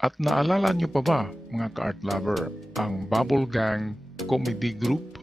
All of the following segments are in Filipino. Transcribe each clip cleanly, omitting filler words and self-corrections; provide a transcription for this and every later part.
At naalala nyo pa ba, mga ka-art lover, ang Bubble Gang Comedy Group?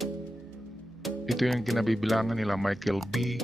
Ito yung kinabibilangan nila Michael B.,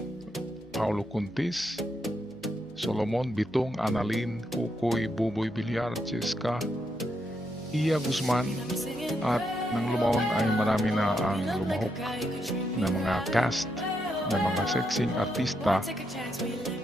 Paulo Contis, Solomon Bitong, Annalyn, Kukoy, Buboy Villar, Cheska, Iya Guzman, at nang lumaon ay marami na ang lumahok na mga cast na mga sexing artista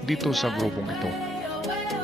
dito sa grupong ito.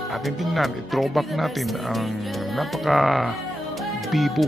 Atin tingnan, i-throwback natin ang napaka-bibo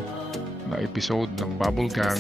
na episode ng Bubble Gang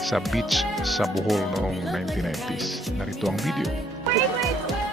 sa beach sa Bohol noong 1990s. Narito ang video. Wait!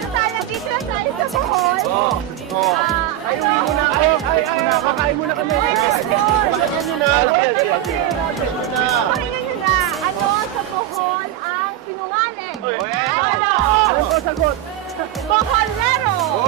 Nasala dito na tayo sa Bohol? Oo. Kain muna ako. Kakain muna kami. Pakinggan nyo na. Pakinggan nyo na. Ano sa Bohol ang sinungaling? Ano? Alam ko sagot. Boholero!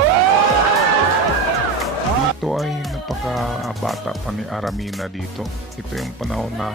Dito ay napakabata pa ni Aramina dito. Ito yung panahon na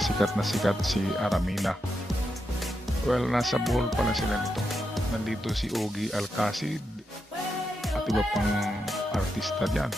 sikat si Aramina. Well, nasa Bohol pala sila nito. Nandito si Ogie Alcacid at iba pang artista dyan.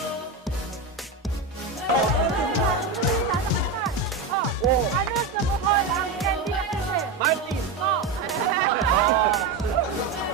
Ano sa Bohol ang candy na kasi? Martin.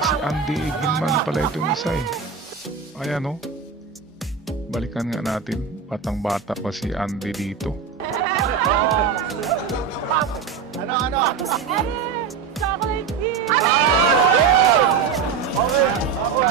Si Andy Igilman pala itong isa eh. Ayan o. Balikan nga natin. Batang bata pa si Andy dito. Ano? Chocolate tea! Okay. Ako.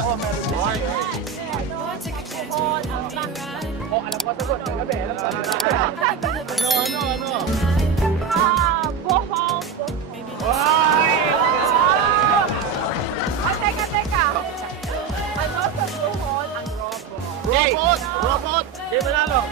Alam ko sagot. Alam ko. Ano? Bohol. Teka. Ano sa Bohol ang robot? Robot. Di manalo.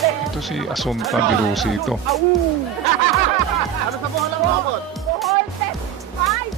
Ito si Asunta Birusi ito. Ano sa Bohol ang robot? Bohol Best Prize!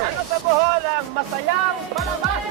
Ano sa Bohol ang masayang palabas?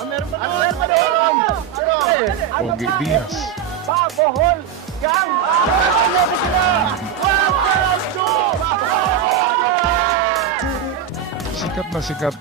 Meron pa doon? Ogie Diaz. Bohol Gang! Sikat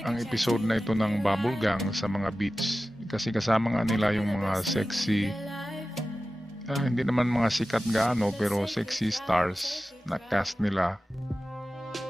ang episode na ito ng Bubble Gang sa mga beach. Kasi kasama nga nila yung mga sexy, hindi naman mga sikat gaano, pero sexy stars na cast nila.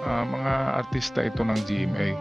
Mga artista ito ng GMA.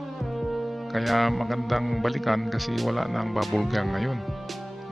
Kaya magandang balikan kasi wala na ang Bubble Gang ngayon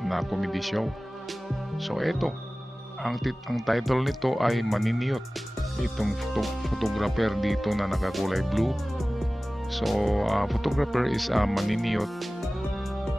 na comedy show. So ito, ang title nito ay Maniniyot. Itong photographer dito na nakakulay blue. So photographer is Maniniyot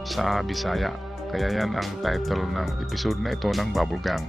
sa Bisaya. Kaya yan ang title ng episode na ito ng Bubble Gang.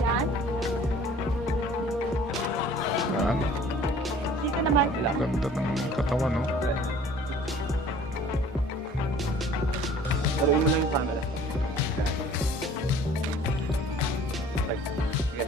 Yan. Yan. Dito naman. Ganda ng katawan, no? Paruin mo lang yung camera. Sige.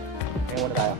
Ngayon muna tayo.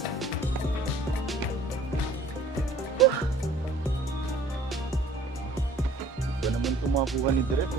Ito naman tumakuha ni Direk.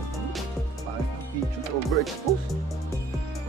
Pangit ang picture. Overexposed.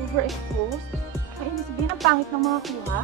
Overexposed? Ay, hindi sabihin ang pangit ng mga kuha.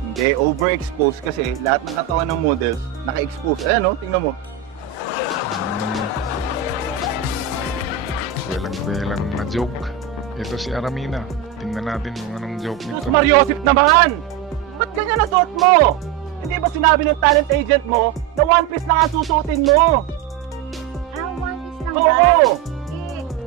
Hindi, overexposed kasi lahat ng katawan ng models naka-expose. Ayan o, tingnan mo. Belang na joke. Ito si Aramina. Tingnan natin kung anong joke nito. Sus Mariosip naman! Ba't ganyan na suot mo? Hindi ba sinabi ng talent agent mo na one piece lang ang susuotin mo? One piece lang ba? Oo!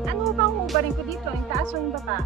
Ano bang hubarin ko dito? Yung taas o yung baba?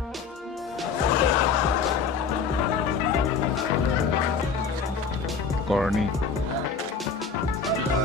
Corny.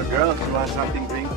Girls, you want something drink?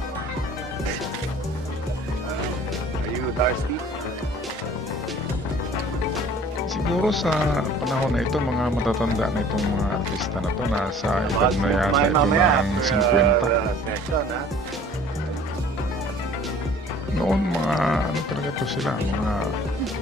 Are you thirsty? Siguro sa panahon na ito, mga matatanda na itong mga artista na to, nasa edad na yata ito ng 50. Session, ha? Noon mga ano talaga to sila, mga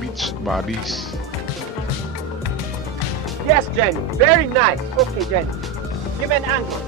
beach bodies. Yes, Jenny. Very nice. Okay, Jenny. Give me an angle.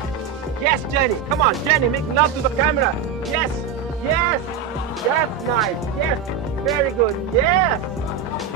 Yes, Jenny. Come on, Jenny. Make love to the camera. Yes. Yes. That's nice. Yes. Very good. Yes.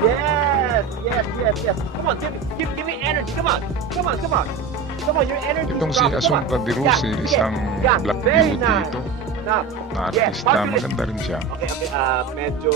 Yes. Yes. Yes. Yes. Come on, give me energy. Come on. Come on. Come on. Come on, your energy Itong is si dropping. Come Asunta on. De Rossi, Yeah, isang yeah, black very beauty nice. ito. Stop. Na artista, maganda rin siya. Okay, medyo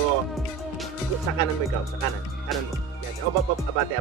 sa kanan mo ikaw, sa kanan mo. Yan. O, abate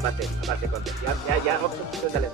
konti. Yan, okay, dali.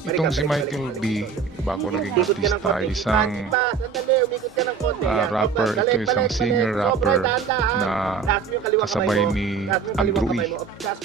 Itong si Michael B, bago naging Umikot ka ng artista, konti. isang Sandali, umikot ka ng konti. Yan. rapper, ito isang singer-rapper na Taas mo yung kaliwang kasabay kamay mo. ni Taas mo yung kaliwang Andrew kamay E. mo. Taas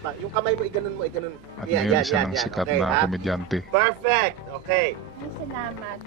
pa. Yung kamay mo, iganon mo. At ngayon siya ng sikat Okay, na ha? komedyante. Perfect. Okay. Ay, salamat.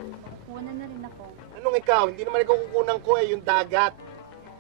Kukunan na rin ako. Anong ikaw? Hindi naman ikaw kukunan ko yung dagat.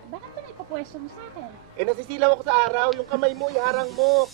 Bakit pa ipapwesto mo sa akin? Nasisilaw ako sa araw. Yung kamay mo, iharang mo.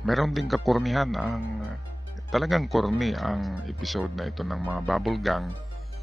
Meron ding kakornihan talagang corny ang episode na ito ng mga Bubble Gang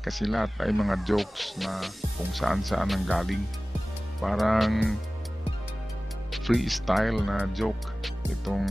kasi lahat ay mga jokes na kung saan ang galing. Parang freestyle na joke itong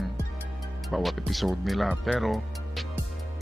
bawat episode nila, pero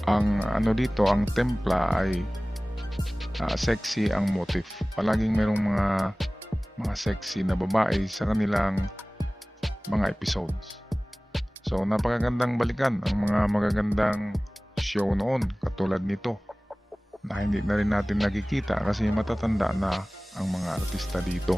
ang dito, ang templa ay sexy ang motif. Palaging merong mga sexy na babae sa kanilang mga episodes. So napakagandang balikan ang mga magagandang show noon katulad nito na hindi na rin natin nakikita kasi matatanda na ang mga artista dito.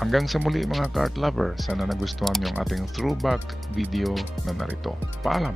Hanggang sa muli mga kart lover, sana nagustuhan niyo ang ating throwback video na narito. Paalam!